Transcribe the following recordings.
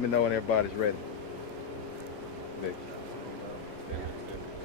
Let me know when everybody's ready. Vic.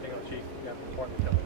Hang on, Chief. You got the department coming up.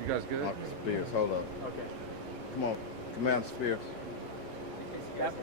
You guys good? Spears, hold up. Okay. Come on, Commander Spears. Yep.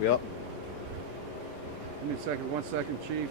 We up? Give me a second, 1 second, Chief.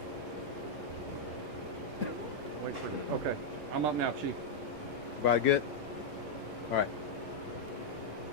Wait for it. Okay, I'm up now, Chief. Everybody good? All right.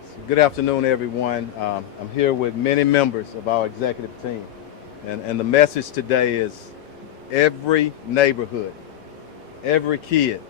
So good afternoon, everyone. I'm here with many members of our executive team. And the message today is every neighborhood, every kid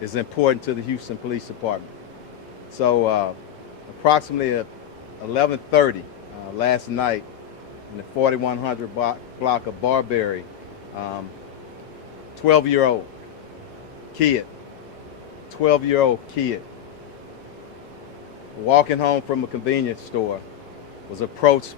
is important to the Houston Police Department. So approximately at 11:30 last night in the 4100 block of Barberry, 12-year-old kid, walking home from a convenience store, was approached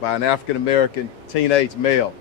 by an African-American teenage male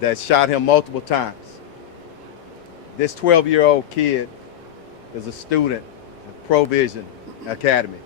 that shot him multiple times. This 12-year-old kid is a student at Provision Academy,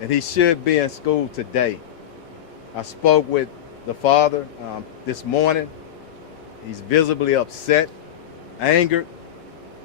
and he should be in school today. I spoke with the father this morning. He's visibly upset, angered,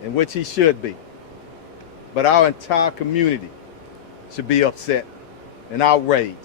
in which he should be. But our entire community should be upset and outraged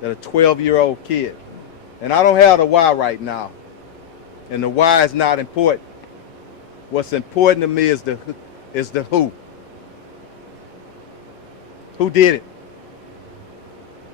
that a 12-year-old kid, and I don't have the why right now, and the why is not important. What's important to me is the who. Who did it?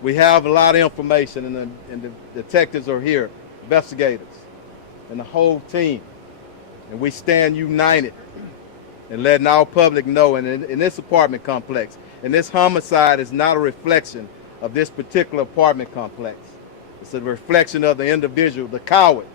We have a lot of information, and the detectives are here, investigators, and the whole team, and we stand united in letting our public know. And in this apartment complex, and this homicide is not a reflection of this particular apartment complex. It's a reflection of the individual, the coward,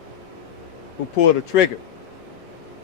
who pulled the trigger.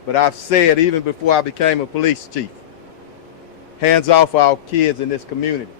But I've said even before I became a police chief, hands off our kids in this community.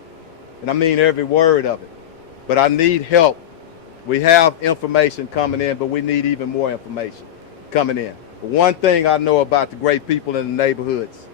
And I mean every word of it. But I need help. We have information coming in, but we need even more information coming in. But one thing I know about the great people in the neighborhoods,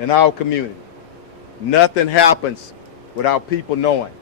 in our community, nothing happens without people knowing.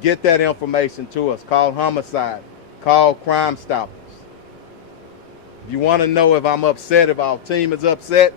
Get that information to us. Call Homicide. Call Crime Stoppers. If you want to know if I'm upset, if our team is upset,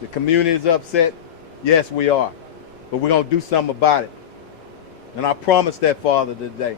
the community is upset, yes, we are. But we're going to do something about it. And I promised that father today,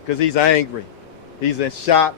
because he's angry. He's in shock.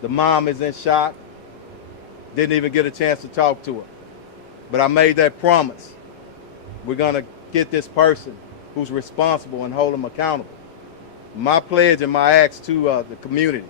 The mom is in shock. Didn't even get a chance to talk to her. But I made that promise. We're going to get this person who's responsible and hold him accountable. My pledge and my ask to the community,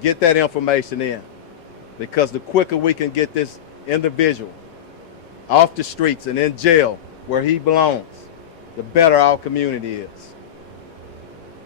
get that information in, because the quicker we can get this individual off the streets and in jail where he belongs, the better our community is.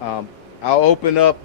I'll open up,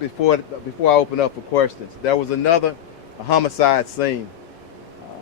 before I open up for questions, there was another homicide scene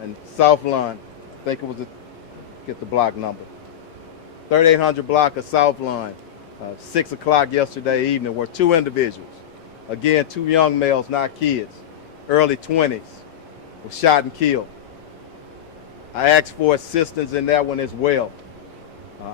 in South Lawn. I think it was, get the block number, 3800 block of South Lawn, 6 o'clock yesterday evening, where two individuals, again, two young males, not kids, early 20s, were shot and killed. I asked for assistance in that one as well.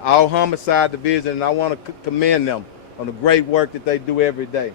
Our homicide division, and I want to commend them on the great work that they do every day.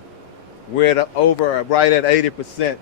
We're at right at 80%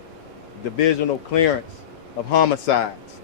divisional clearance of homicides.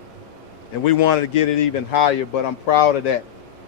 And we wanted to get it even higher, but I'm proud of that.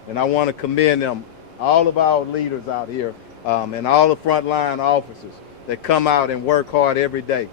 And I want to commend them, all of our leaders out here, and all the frontline officers that come out and work hard every day.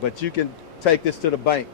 But you can take this to the bank.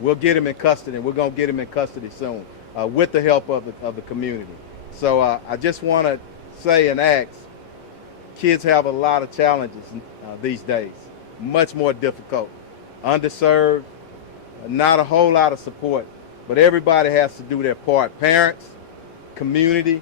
We'll get him in custody, and we're going to get him in custody soon with the help of the community. So I just want to say and ask, kids have a lot of challenges these days, much more difficult, underserved, not a whole lot of support, but everybody has to do their part. Parents, community,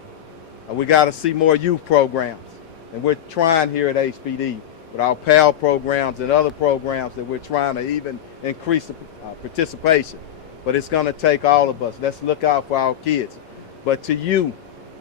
we got to see more youth programs, and we're trying here at HPD with our PAL programs and other programs that we're trying to even increase the participation. But it's going to take all of us. Let's look out for our kids. But to you,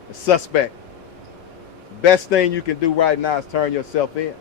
the suspect. The best thing you can do right now is turn yourself in.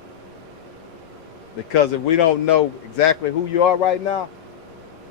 Because if we don't know exactly who you are right now,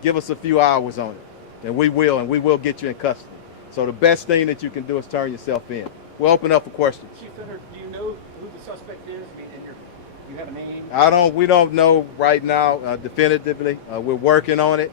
give us a few hours on it, and we will get you in custody. So the best thing that you can do is turn yourself in. We'll open up for questions. Chief Senator, do you know who the suspect is? I mean, and you have a name? We don't know right now definitively. We're working on it.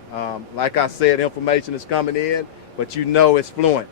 Like I said, information is coming in, but you know it's fluent.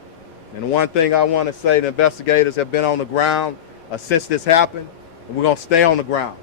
And one thing I want to say, the investigators have been on the ground since this happened, and we're going to stay on the ground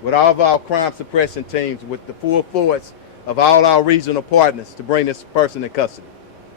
with all of our crime suppression teams, with the full force of all our regional partners to bring this person in custody.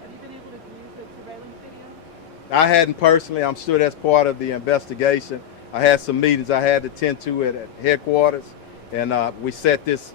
Have you been able to view the surveillance video? I hadn't personally. I'm sure that's part of the investigation. I had some meetings I had to attend to at headquarters, and we set this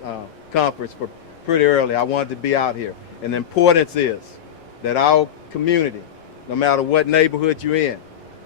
conference for pretty early. I wanted to be out here. And the importance is that our community, no matter what neighborhood you're in,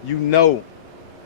you know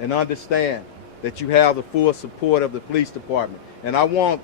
and understand that you have the full support of the police department. And I want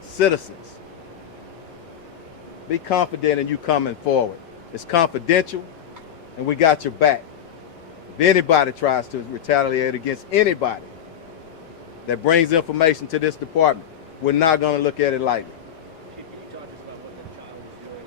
citizens, be confident in you coming forward. It's confidential, and we got your back. If anybody tries to retaliate against anybody that brings information to this department, we're not going to look at it lightly. Chief, can you talk to us about what the child was doing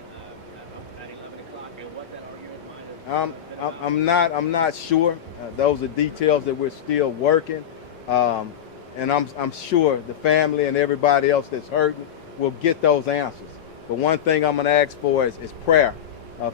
at 11 o'clock and what that argument might have? I'm not sure. Those are details that we're still working, and I'm sure the family and everybody else that's hurting will get those answers. But one thing I'm going to ask for is prayer,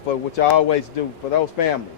for which I always do for those families.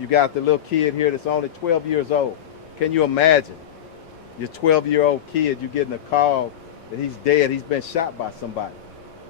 You got the little kid here that's only 12 years old. Can you imagine your 12-year-old kid? You getting a call that he's dead. He's been shot by somebody.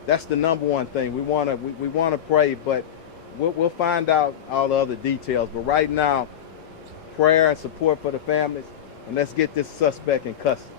That's the number one thing we want to pray, but we'll find out all the other details. But right now, prayer and support for the families, and let's get this suspect in custody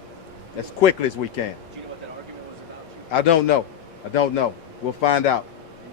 as quickly as we can. Do you know what that argument was about, Chief? I don't know. We'll find out.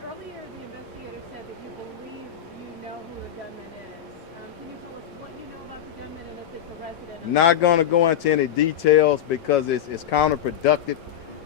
Earlier, the investigator said that you believe you know who the gunman is. Can you tell us what you know about the gunman and if it's a resident? Not going to go into any details because it's counterproductive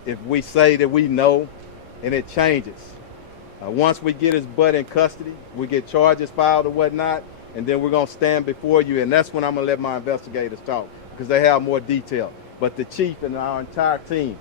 if we say that we know and it changes. Once we get his butt in custody, we get charges filed or whatnot, and then we're going to stand before you, and that's when I'm going to let my investigators talk because they have more detail. But the chief and our entire team,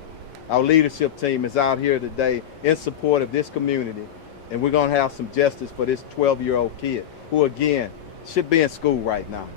our leadership team, is out here today in support of this community, and we're going to have some justice for this 12-year-old kid who, again, should be in school right now,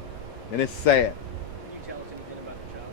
and it's sad. Can you tell us anything about the child?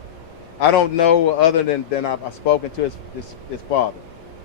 I don't know other than I've spoken to his father.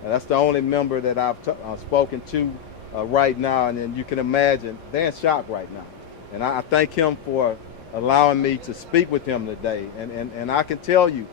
That's the only member that I've spoken to right now, and then you can imagine they're in shock right now. And I thank him for allowing me to speak with him today. And I can tell you,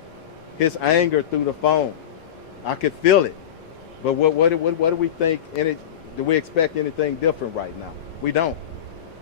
his anger through the phone, I could feel it. But what do we think? Do we expect anything different right now? We don't.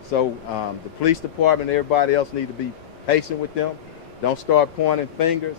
So the police department and everybody else need to be patient with them. Don't start pointing fingers.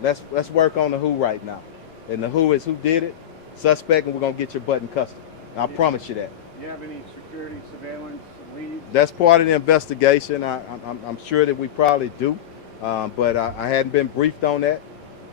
Let's work on the who right now. And the who is who did it, suspect, and we're going to get your butt in custody. And I promise you that. Do you have any security surveillance leads? That's part of the investigation. I'm sure that we probably do, but I hadn't been briefed on that.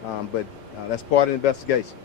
But that's part of the investigation.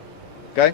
Okay?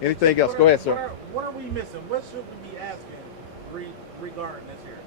Anything else? Go ahead, sir. What are we missing? What should we be asking regarding this here?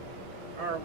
Or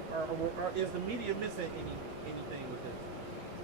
is the media missing anything with this?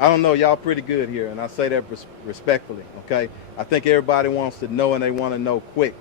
I don't know. Y'all pretty good here, and I say that respectfully, okay? I think everybody wants to know, and they want to know quick.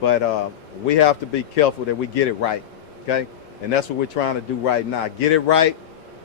But we have to be careful that we get it right, okay? And that's what we're trying to do right now. Get it right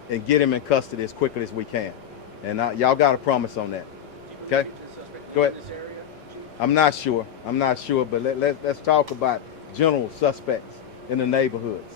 and get him in custody as quickly as we can. And y'all got a promise on that, okay? Go ahead. I'm not sure, but let's talk about general suspects in the neighborhoods.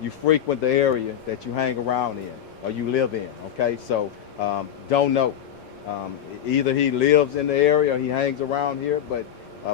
You frequent the area that you hang around in or you live in, okay? So don't know. Either he lives in the area or he hangs around here, but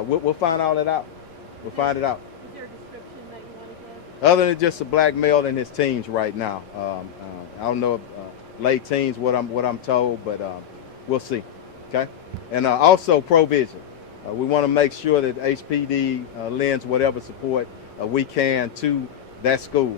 we'll find all that out. We'll find it out. Is there a description that you want to give? Other than just a black male in his teens right now. I don't know if late teens, what I'm told, but we'll see, okay? And also provision. We want to make sure that HPD lends whatever support we can to that school.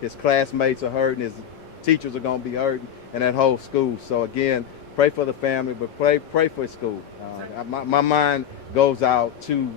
His classmates are hurting, his teachers are going to be hurting, and that whole school. So again, pray for the family, but pray for his school. My mind goes out to,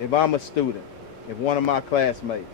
if I'm a student, if one of my classmates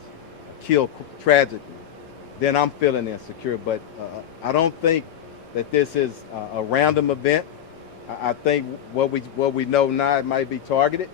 killed tragically, then I'm feeling insecure. But I don't think that this is a random event. I think what we know now, it might be targeted,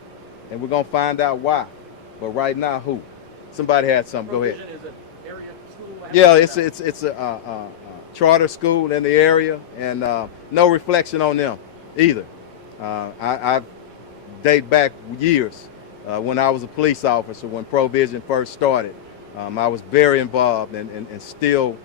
and we're gonna find out why. But right now, who? Somebody had something. Go ahead. Provision is an area school. Yeah, it's a charter school in the area, and no reflection on them either. I date back years when I was a police officer, when Provision first started. I was very involved and still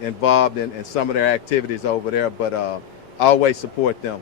involved in some of their activities over there, but I always support them.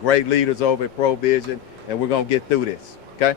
Great leaders over at Provision, and we're going to get through this, okay?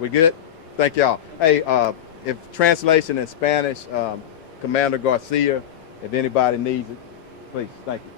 We good? Thank y'all. Hey, if translation in Spanish, Commander Garcia, if anybody needs it, please, thank you.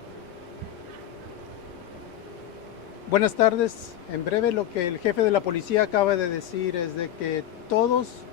Buenas tardes. En breve, lo que el jefe de la policía acaba de decir es de que todos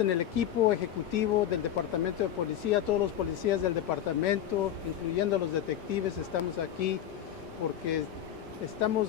en el equipo ejecutivo del departamento de policía, todos los policías del departamento, incluyendo los detectives, estamos aquí porque estamos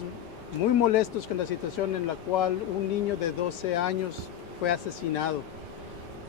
muy molestos con la situación en la cual un niño de 12 años fue asesinado.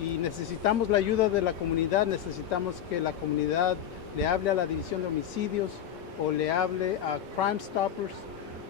Y necesitamos la ayuda de la comunidad, necesitamos que la comunidad le hable a la División de Homicidios o le hable a Crime Stoppers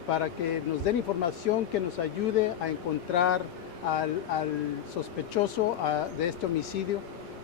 para que nos den información que nos ayude a encontrar al sospechoso de este homicidio.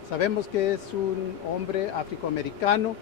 Sabemos que es un hombre afroamericano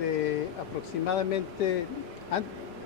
de aproximadamente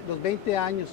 los 20 años.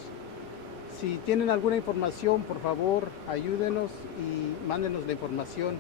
Si tienen alguna información, por favor, ayúdenos y mándenos la información.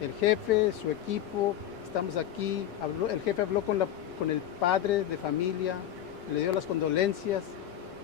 El jefe, su equipo, estamos aquí. El jefe habló con el padre de familia, le dio las condolencias.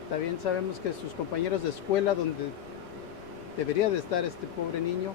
También sabemos que sus compañeros de escuela, donde debería de estar este pobre niño,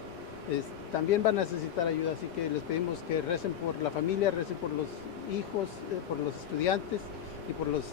también van a necesitar ayuda. Así que les pedimos que recen por la familia, recen por los hijos, por los estudiantes y por los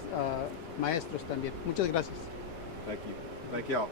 maestros también. Muchas gracias. Thank you. Thank y'all.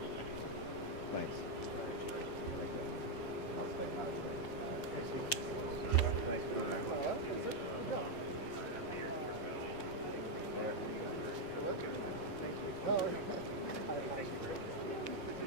Thanks.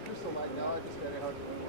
Just so I know, I just got it hard.